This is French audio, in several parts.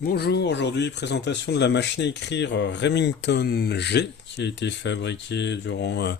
Bonjour, aujourd'hui présentation de la machine à écrire Remington G qui a été fabriquée durant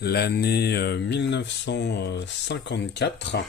l'année 1954. Donc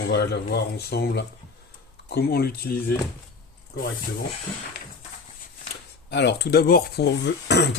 on va la voir ensemble comment l'utiliser correctement. Alors tout d'abord pour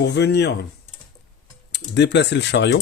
venir déplacer le chariot,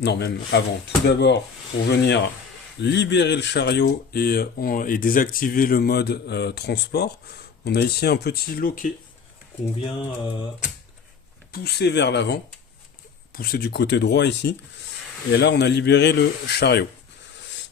non même avant, tout d'abord pour venir libérer le chariot et désactiver le mode transport, on a ici un petit loquet qu'on vient pousser vers l'avant, pousser du côté droit ici, et là on a libéré le chariot.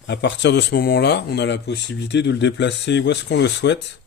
À partir de ce moment-là, on a la possibilité de le déplacer où est-ce qu'on le souhaite,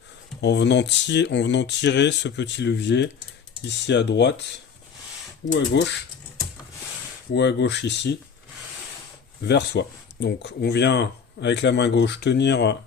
en venant tirer ce petit levier ici à droite ou à gauche ici, vers soi. Donc on vient avec la main gauche tenir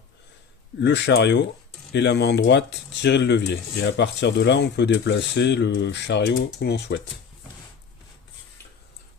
le chariot et la main droite tirer le levier. Et à partir de là, on peut déplacer le chariot où l'on souhaite.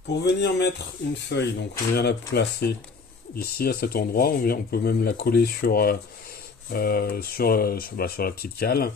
Pour venir mettre une feuille, donc on vient la placer ici à cet endroit. On peut même la coller sur la petite cale.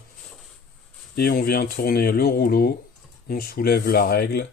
Et on vient tourner le rouleau, on soulève la règle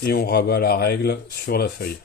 et on rabat la règle sur la feuille.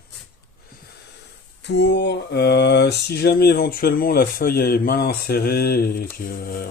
Si jamais éventuellement la feuille est mal insérée et que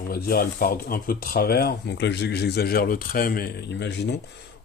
on va dire elle part un peu de travers, donc là j'exagère le trait, mais imaginons,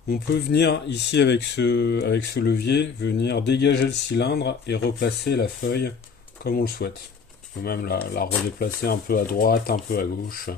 on peut venir ici avec ce levier, venir dégager le cylindre et replacer la feuille comme on le souhaite. On peut même la redéplacer un peu à droite, un peu à gauche.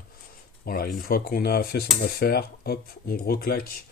Voilà, une fois qu'on a fait son affaire, hop, on reclaque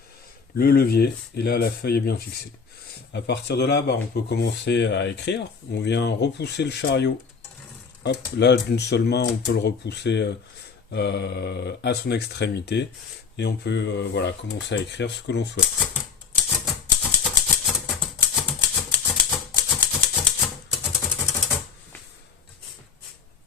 le levier et là la feuille est bien fixée. À partir de là, on peut commencer à écrire. On vient repousser le chariot. Hop, là d'une seule main, on peut le repousser à son extrémité et on peut commencer à écrire ce que l'on souhaite.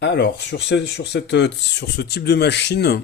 Alors, sur ce type de machine,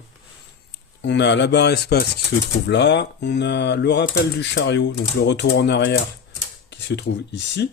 on a la barre espace qui se trouve là, on a le rappel du chariot, donc le retour en arrière qui se trouve ici.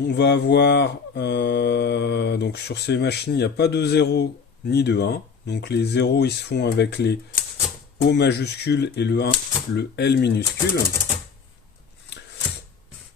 On va avoir, donc sur ces machines, il n'y a pas de 0 ni de 1. Donc les 0 ils se font avec les O majuscules et le 1, le L minuscule.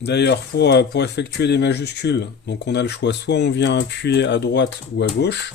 D'ailleurs, pour effectuer les majuscules, donc on a le choix, soit on vient appuyer à droite ou à gauche,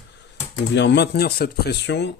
on vient maintenir cette pression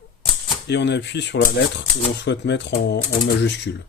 et on appuie sur la lettre que l'on souhaite mettre en majuscule.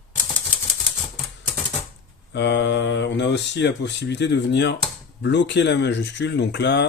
On a aussi la possibilité de venir bloquer la majuscule, donc là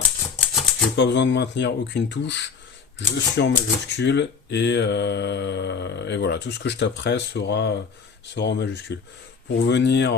j'ai pas besoin de maintenir aucune touche, je suis en majuscule et voilà, tout ce que je taperai sera en majuscule. Pour venir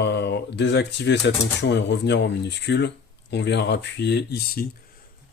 désactiver cette fonction et revenir en minuscule, on vient appuyer ici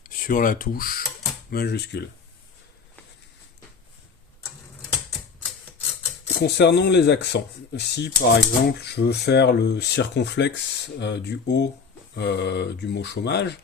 sur la touche majuscule. Concernant les accents, si par exemple je veux faire le circonflexe du haut du mot chômage,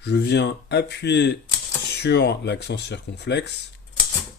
je viens appuyer sur l'accent circonflexe,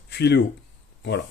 puis le haut. Voilà.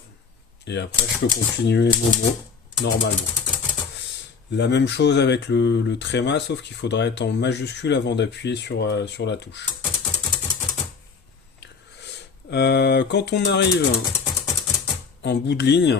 Et après je peux continuer mon mot normalement. La même chose avec le tréma, sauf qu'il faudra être en majuscule avant d'appuyer sur la touche. Quand on arrive en bout de ligne,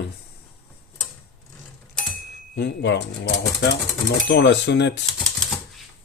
on va refaire. On entend la sonnette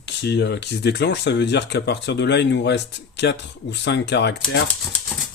qui se déclenche, ça veut dire qu'à partir de là, il nous reste 4 ou 5 caractères,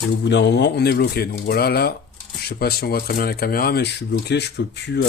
et au bout d'un moment, on est bloqué. Donc voilà, là, je sais pas si on voit très bien la caméra, mais je suis bloqué, je peux plus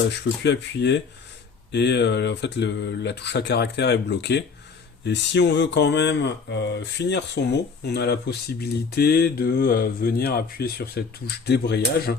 appuyer, et en fait, la touche à caractère est bloquée. Et si on veut quand même finir son mot, on a la possibilité de venir appuyer sur cette touche débrayage.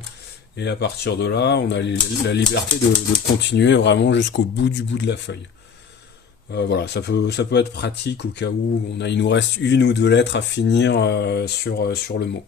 Et à partir de là, on a la liberté de continuer vraiment jusqu'au bout de la feuille. Voilà, ça peut être pratique au cas où il nous reste une ou deux lettres à finir sur le mot.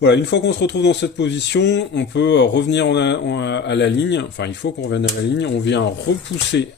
Voilà, une fois qu'on se retrouve dans cette position, on peut revenir à la ligne. Enfin, il faut qu'on revienne à la ligne. On vient repousser,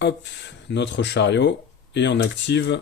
hop, notre chariot et on active,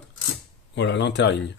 voilà, l'interligne.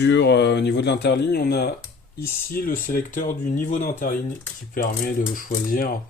Au niveau de l'interligne, on a ici le sélecteur du niveau d'interligne qui permet de choisir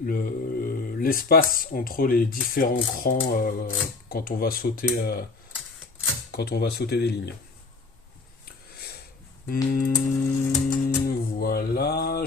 l'espace entre les différents crans quand on va sauter des lignes. Voilà.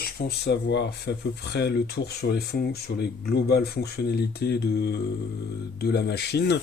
je pense avoir fait à peu près le tour sur les globales fonctionnalités de la machine.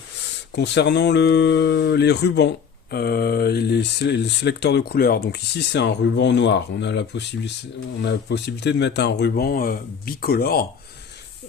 Concernant les rubans et le sélecteur de couleurs, donc ici c'est un ruban noir. On a la possibilité de mettre un ruban bicolore.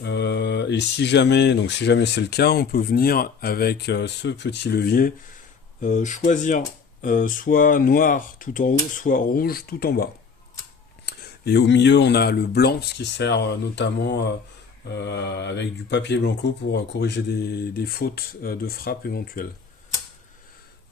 Et si jamais c'est le cas, on peut venir avec ce petit levier choisir soit noir tout en haut, soit rouge tout en bas. Et au milieu, on a le blanc, ce qui sert notamment avec du papier blanco pour corriger des fautes de frappe éventuelles.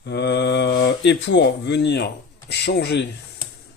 Et pour venir changer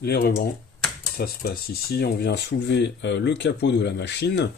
les rubans, ça se passe ici, on vient soulever le capot de la machine.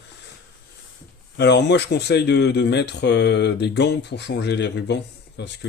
Alors moi je conseille de mettre des gants pour changer les rubans, parce que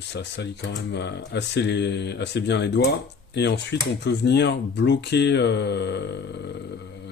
ça salit quand même assez bien les doigts. Et ensuite on peut venir bloquer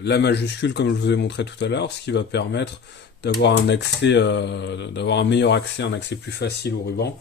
la majuscule comme je vous ai montré tout à l'heure, ce qui va permettre d'avoir un accès, d'avoir un meilleur accès, un accès plus facile au ruban.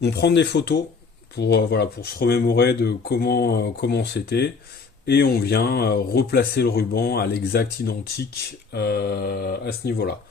On prend des photos pour se remémorer de comment c'était. Et on vient replacer le ruban à l'exact identique à ce niveau-là.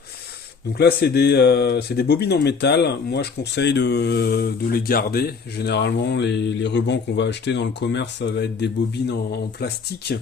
Donc là, c'est des bobines en métal. Moi, je conseille de les garder. Généralement, les rubans qu'on va acheter dans le commerce, ça va être des bobines en plastique.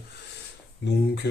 Donc,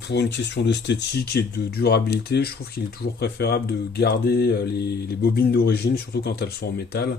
pour une question d'esthétique et de durabilité, je trouve qu'il est toujours préférable de garder les bobines d'origine, surtout quand elles sont en métal.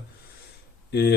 Et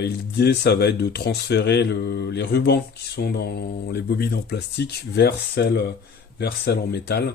l'idée, ça va être de transférer les rubans qui sont dans les bobines en plastique vers celles en métal.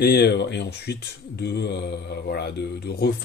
Et ensuite de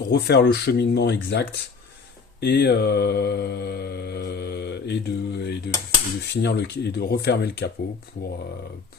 refaire le cheminement exact et de finir et de refermer le capot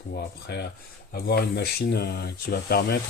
pour après avoir une machine qui va permettre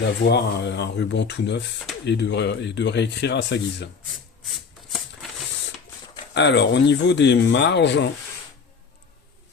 d'avoir un ruban tout neuf et de réécrire à sa guise. Alors au niveau des marges,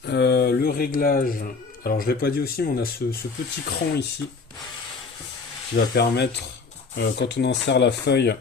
le réglage, alors je l'ai pas dit aussi, mais on a ce petit cran ici qui va permettre, quand on insère la feuille,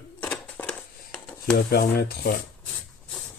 qui va permettre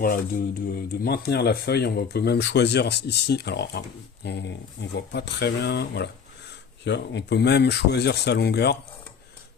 de maintenir la feuille. On peut même choisir ici, alors on voit pas très bien, voilà. On peut même choisir sa longueur,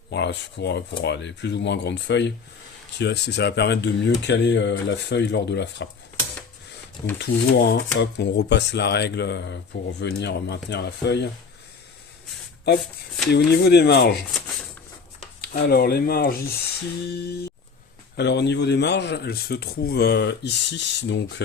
voilà, pour des plus ou moins grandes feuilles, ça va permettre de mieux caler la feuille lors de la frappe. Donc toujours, hein, hop, on repasse la règle pour venir maintenir la feuille. Hop, et au niveau des marges, alors les marges ici, alors au niveau des marges, elles se trouvent ici, donc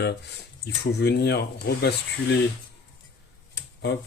il faut venir rebasculer. Hop,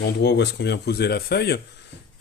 l'endroit où est-ce qu'on vient poser la feuille.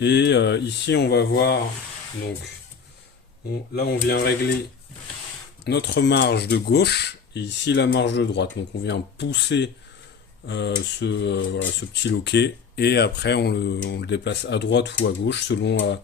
Et ici, on va voir, donc, là, on vient régler notre marge de gauche, et ici, la marge de droite. Donc, on vient pousser ce petit loquet, et après, on le déplace à droite ou à gauche, selon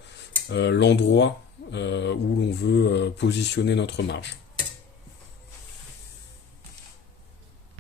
l'endroit où l'on veut positionner notre marge.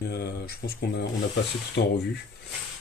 Je pense qu'on a passé tout en revue.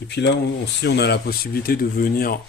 Et puis là aussi on a la possibilité de venir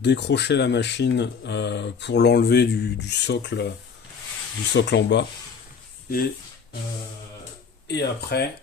décrocher la machine pour l'enlever du socle en bas. Et après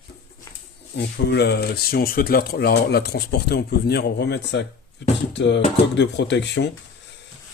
on peut si on souhaite la transporter, on peut venir remettre sa petite coque de protection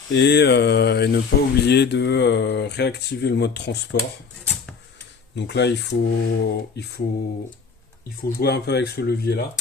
et ne pas oublier de réactiver le mode transport. Donc là, il faut jouer un peu avec ce levier-là.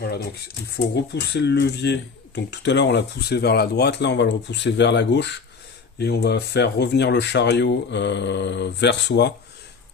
Voilà, donc il faut repousser le levier. Donc tout à l'heure, on l'a poussé vers la droite. Là, on va le repousser vers la gauche. Et on va faire revenir le chariot vers soi.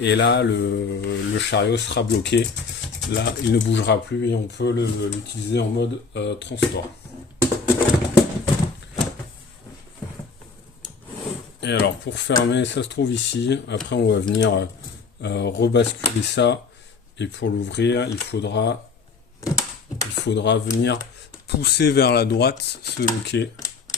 Et là, le chariot sera bloqué. Là, il ne bougera plus et on peut l'utiliser en mode transport. Et alors pour fermer, ça se trouve ici. Après on va venir rebasculer ça. Et pour l'ouvrir, il faudra venir pousser vers la droite ce loquet.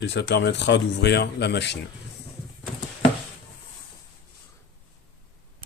Et ça permettra d'ouvrir la machine.